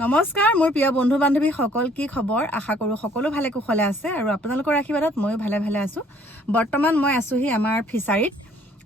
নমস্কাৰ মোৰ প্ৰিয় বন্ধু বান্ধৱী সকল কি খবৰ আশা কৰো সকলো ভালে কুশলে আছে আৰু আপোনালোকৰ আশীৰ্বাদত ময়ো ভালে আছো বৰ্তমান মই আছোহি আমাৰ ফিচাৰীত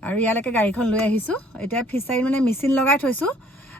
আৰু ইয়ালৈকে গাড়ীখন লৈ আহিছো এতিয়া ফিচাৰীত মানে মেচিন লগাই থৈছো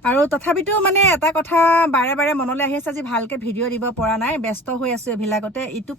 আৰু তথাপিতো মানে এটা কথা বাৰে মনলৈ আহি আছে আজি ভালকে ভিডিঅ' দিব পৰা নাই ব্যস্ত হৈ আছো এভিলাকতে ইটো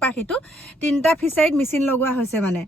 পাৰ সিটো তিনটা ফিচাৰীত মেচিন লগোৱা হৈছে মানে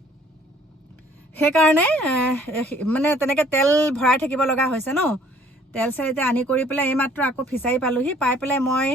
সেইকাৰণে মানে তেনেকে তেল ভৰাই থাকিব লগা হৈছে ন তেল চাইতে আনি কৰি পেলাই এইমাত্ৰ আকৌ ফিচাৰী পালোহি পাই পেলাই মই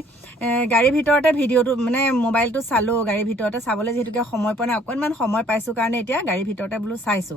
গাড়ীৰ ভিতৰতে ভিডিঅ'টো মানে মোবাইলটো চালো গাড়ীৰ ভিতৰতে চাবলৈ যেহেতুকে সময় পোৱা নাই অকণমান সময় পাইছো কাৰণে এতিয়া গাড়ীৰ ভিতৰতে বোলো চাইছো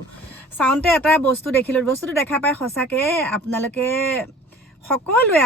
চাউন্ডে এটা বস্তু দেখিলো বস্তুটো দেখা পাই সঁচাকে আপোনালোকে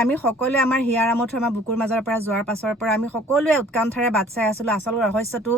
আমি সকলোৱে আমাৰ হিয়াৰামঠু আমাৰ বুকুৰ মাজৰ পৰা যোৱাৰ পাছৰ পৰা আমি সকলোৱে উৎকণ্ঠাৰে বাট চাই আছিলো আচল ৰহস্যটো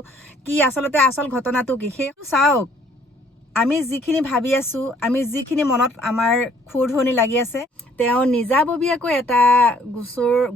কি আচলতে আচল ঘটনাটো কি সেই চাওক আমি যিখিনি ভাবি আছো আমি যিখিনি মনত আমাৰ খুৰধনি লাগি আছে তেওঁ নিজাববীয়াকৈ এটা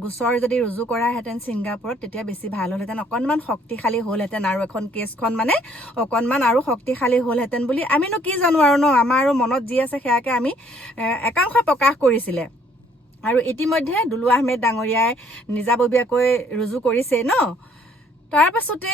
গোচৰ যদি ৰুজু কৰাহেঁতেন ছিংগাপুৰত তেতিয়া বেছি ভাল হ'লহেঁতেন অকণমান শক্তিশালী হ'লহেঁতেন আৰু এখন কেছখন মানে অকণমান আৰু শক্তিশালী হ'লহেঁতেন বুলি আমিনো কি জানো আৰু ন আমাৰ মনত যি আছে সেয়াকে আমি একাংশ প্ৰকাশ কৰিছিলে আৰু ইতিমধ্যে দুলু আহমেদ ডাঙৰীয়াই নিজাববীয়াকৈ ৰুজু কৰিছে ন তাৰ পাছতে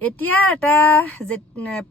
এতিয়া এটা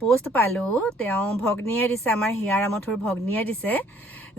পোষ্ট পালো তেওঁ ভগ্নীয়ে দিছে আমাৰ হিয়াৰামঠুৰ ভগ্নীয়ে দিছে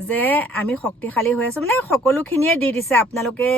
যে আমি শক্তিশালী হৈ আছো মানে সকলোখিনিয়ে দি দিছে আপোনালোকে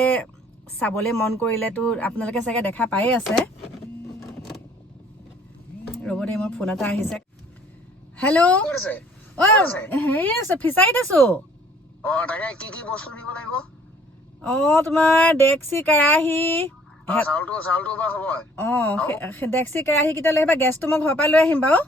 চাবলৈ মন কৰিলেতো আপোনালোকে চাগে দেখা পায়ে আছে ৰ'ব দেই মোৰ ফোন এটা আহিছে হেল্ল' ঐ হেৰি আছে ফিচাৰীত আছো কি বস্তু দিব লাগিব তোমাৰ ডেক্সি কেৰাহী চাউলটো বা হ'ব ডেক্সি কেৰাহী কেইটা লৈ আহিবা গেছটো মই ঘৰৰ পৰা লৈ আহিম বাৰু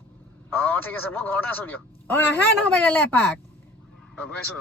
ঠিক আছে মই ঘৰতে আছো দিয়ক আহা নহ'বা ইয়ালৈ এপাক গৈ আছো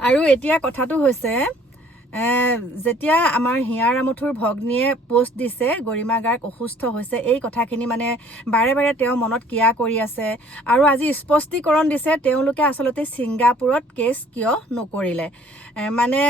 আৰু এতিয়া কথাটো হৈছে যেতিয়া আমাৰ হিয়াৰামঠুৰ ভগ্নীয়ে পোষ্ট দিছে গৰিমা গাৰ্গ অসুস্থ হৈছে এই কথাখিনি মানে বাৰে তেওঁ মনত কিয়া কৰি আছে আৰু আজি স্পষ্টীকৰণ দিছে তেওঁলোকে আচলতে ছিংগাপুৰত কেছ কিয় নকৰিলে মানে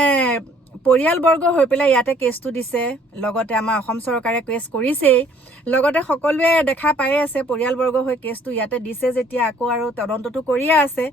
পৰিয়ালবৰ্গ হৈ পেলাই ইয়াতে কেছটো দিছে লগতে আমাৰ অসম চৰকাৰে কেছ কৰিছেই লগতে সকলোৱে দেখা পায়ে আছে পৰিয়ালবৰ্গ হৈ কেছটো ইয়াতে দিছে যেতিয়া আকৌ আৰু তদন্তটো কৰিয়ে আছে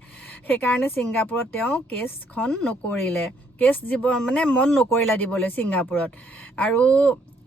সেইকাৰণে ছিংগাপুৰত তেওঁ কেছখন নকৰিলে কেছ মানে মন নকৰিলা দিবলৈ ছিংগাপুৰত আৰু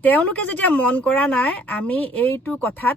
তেওঁলোকে যেতিয়া মন কৰা নাই আমি এইটো কথাত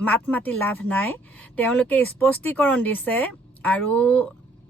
মাত মাতি লাভ নাই তেওঁলোকে স্পষ্টীকৰণ দিছে আৰু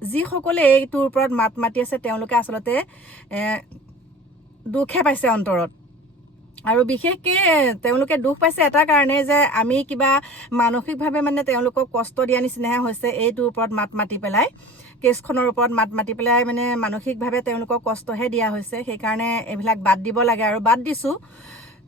যিসকলে এইটোৰ ওপৰত মাত মাতি আছে তেওঁলোকে আচলতে দুখে পাইছে অন্তৰত আৰু বিশেষকৈ তেওঁলোকে দুখ পাইছে এটা কাৰণে যে আমি কিবা মানসিকভাৱে মানে তেওঁলোকক কষ্ট দিয়া নিচিনাহে হৈছে এইটোৰ ওপৰত মাত মাতি পেলাই কেছখনৰ ওপৰত মাত মাতি পেলাই মানে মানসিকভাৱে তেওঁলোকক কষ্টহে দিয়া হৈছে সেইকাৰণে এইবিলাক বাদ দিব লাগে আৰু বাদ দিছোঁ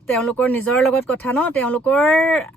তেওঁলোকৰ নিজৰ লগত কথা ন তেওঁলোকৰ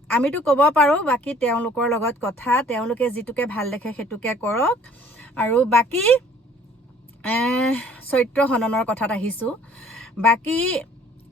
আমিতো ক'ব পাৰোঁ বাকী তেওঁলোকৰ লগত কথা তেওঁলোকে যিটোকে ভাল দেখে সেইটোকে কৰক আৰু বাকী চৰিত্ৰ হননৰ কথাত আহিছোঁ বাকী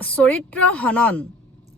চৰিত্ৰ হনন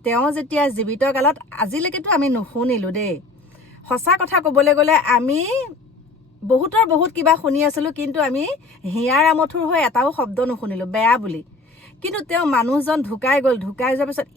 তেওঁ যেতিয়া জীৱিত কালত আজিলৈকেতো আমি নুশুনিলোঁ দেই সঁচা কথা ক'বলৈ গ'লে আমি বহুত কিবা শুনি আছিলোঁ কিন্তু আমি হিয়াৰামঠুৰ হৈ এটাও শব্দ নুশুনিলোঁ বেয়া বুলি কিন্তু তেওঁ মানুহজন ঢুকাই যোৱাৰ পিছত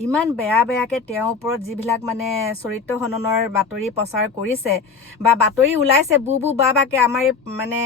ইমান বেয়াকে তেওঁৰ ওপৰত যিবিলাক মানে চৰিত্ৰ হননৰ বাতৰি প্ৰচাৰ কৰিছে বা বাতৰি ওলাইছে বু বাকে আমাৰ মানে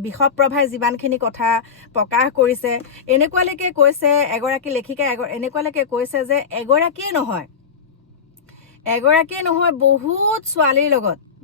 বিষপ্ৰভাই যিমানখিনি কথা প্ৰকাশ কৰিছে এনেকুৱালৈকে কৈছে এগৰাকী লেখিকাই এনেকুৱালৈকে কৈছে যে এগৰাকীয়ে নহয়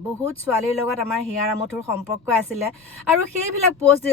বহুত ছোৱালীৰ লগত আমাৰ হিয়াৰামঠুৰ সম্পৰ্ক আছিলে আৰু সেইবিলাক পোষ্ট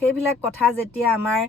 সেইবিলাক কথা যেতিয়া আমাৰ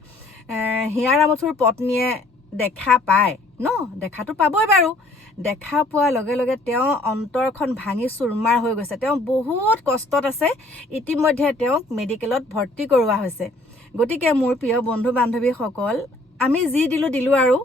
হিয়াৰামঠুৰ পত্নীয়ে দেখা পায় ন দেখাটো পাবই বাৰু দেখা পোৱাৰ লগে তেওঁ অন্তৰখন ভাঙি চুৰমাৰ হৈ গৈছে তেওঁ বহুত কষ্টত আছে ইতিমধ্যে তেওঁক মেডিকেলত ভৰ্তি কৰোৱা হৈছে গতিকে মোৰ প্ৰিয় বন্ধু বান্ধৱীসকল আমি যি দিলোঁ আৰু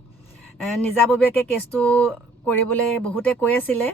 নিজাববীয়াকৈ কেছটো কৰিবলৈ বহুতে কৈ আছিলে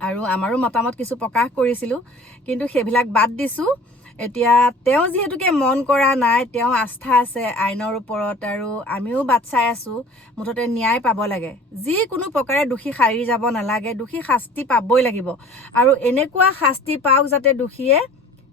আৰু আমাৰো মতামত কিছু প্ৰকাশ কৰিছিলোঁ কিন্তু সেইবিলাক বাদ দিছোঁ এতিয়া তেওঁ যিহেতুকে মন কৰা নাই তেওঁ আস্থা আছে আইনৰ ওপৰত আৰু আমিও বাট চাই আছোঁ মুঠতে ন্যায় পাব লাগে যিকোনো প্ৰকাৰে দোষী সাৰি যাব নালাগে দোষী শাস্তি পাবই লাগিব আৰু এনেকুৱা শাস্তি পাওক যাতে দোষীয়ে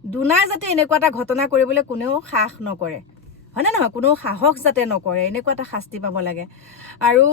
দুনাই যাতে এনেকুৱা এটা ঘটনা কৰিবলৈ কোনেও সাহস নকৰে হয়নে নহয় কোনো সাহস যাতে নকৰে এনেকুৱা এটা শাস্তি পাব লাগে আৰু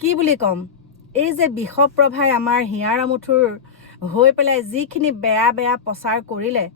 কি বুলি ক'ম এই যে বিষপ্ৰভাই আমাৰ হিয়াৰামঠুৰ হৈ পেলাই যিখিনি বেয়া প্ৰচাৰ কৰিলে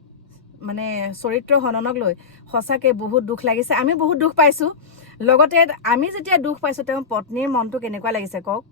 মানে চৰিত্ৰ হননক লৈ সঁচাকৈ বহুত দুখ লাগিছে। আমি বহুত দুখ পাইছোঁ। লগতে আমি যেতিয়া দুখ পাইছোঁ তেওঁৰ পত্নীৰ মনটো কেনেকুৱা লাগিছে কওক।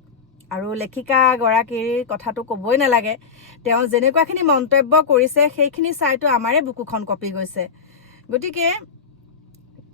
আৰু লেখিকাগৰাকীৰ কথাটো ক'বই নালাগে। তেওঁ যেনেকুৱাখিনি মন্তব্য কৰিছে সেইখিনি চাইতো আমাৰে বুকুখন কঁপি গৈছে। গতিকে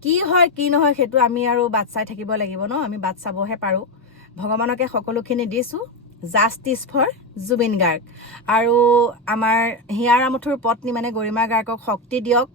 কি হয় কি নহয় সেইটো আমি আৰু বাট চাই থাকিব লাগিব ন। আমি বাট চাবহে পাৰোঁ। ভগৱানকে সকলোখিনি দিছোঁ। Justice for Zubeen Garg. আৰু আমাৰ হিয়া আমঠুৰ পত্নী মানে গৰিমা গাৰ্গক শক্তি দিয়ক।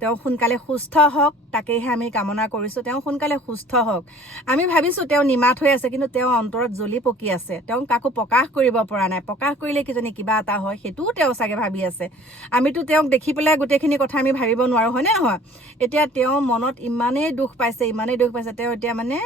তেওঁ সোনকালে সুস্থ হওক, তাকেহে আমি কামনা কৰিছোঁ। তেওঁ সোনকালে সুস্থ হওক। আমি ভাবিছোঁ তেওঁ নিমাত হৈ আছে, কিন্তু তেওঁ অন্তৰত জ্বলি পকি আছে। তেওঁ কাকো প্ৰকাশ কৰিব পৰা নাই। প্ৰকাশ কৰিলে কিজানি কিবা এটা হয়, সেইটোও তেওঁ চাগে ভাবি আছে। আমিতো তেওঁক দেখি পেলাই গোটেইখিনি কথা আমি ভাবিব নোৱাৰোঁ, হয়নে নহয়? এতিয়া তেওঁ মনত ইমানেই দুখ পাইছে, তেওঁ এতিয়া মানে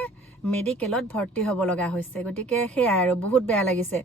মেডিকেলত ভৰ্তি হ'ব লগা হৈছে। গতিকে সেয়াই আৰু বহুত বেয়া লাগিছে।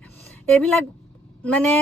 এইবিলাক মানে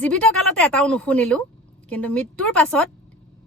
জীৱিত কালতে এটাও নুশুনিলোঁ, কিন্তু মৃত্যুৰ পাছত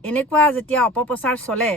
এনেকুৱা যেতিয়া অপপ্ৰচাৰ চলে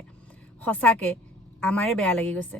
সঁচাকৈ আমাৰে বেয়া লাগি গৈছে।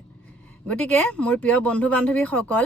গতিকে মোৰ প্ৰিয় বন্ধু বান্ধৱীসকল,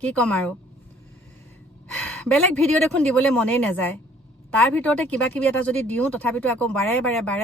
কি ক'ম আৰু, বেলেগ ভিডিঅ' দেখোন দিবলৈ মনেই নাযায়। তাৰ ভিতৰতে কিবা কিবি এটা যদি দিওঁ, তথাপিতো আকৌ বাৰে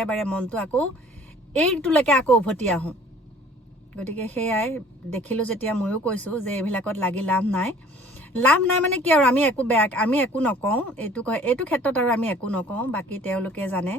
বাৰে মনটো আকৌ এইটোলৈকে আকৌ উভতি আহোঁ। গতিকে সেয়াই দেখিলোঁ যেতিয়া ময়ো কৈছোঁ যে এইবিলাকত লাগি লাভ নাই। লাভ নাই মানে কি আৰু, আমি একো নকওঁ। এইটো ক্ষেত্ৰত আৰু আমি একো নকওঁ। বাকী তেওঁলোকে জানে,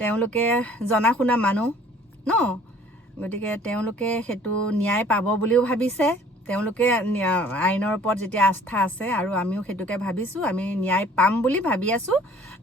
তেওঁলোকে জনা শুনা মানুহ ন। গতিকে তেওঁলোকে সেইটো ন্যায় পাব বুলিও ভাবিছে। তেওঁলোকে আইনৰ ওপৰত যেতিয়া আস্থা আছে, আৰু আমিও সেইটোকে ভাবিছোঁ। আমি ন্যায় পাম বুলি ভাবি আছোঁ,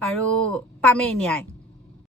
আৰু পামেই ন্যায়।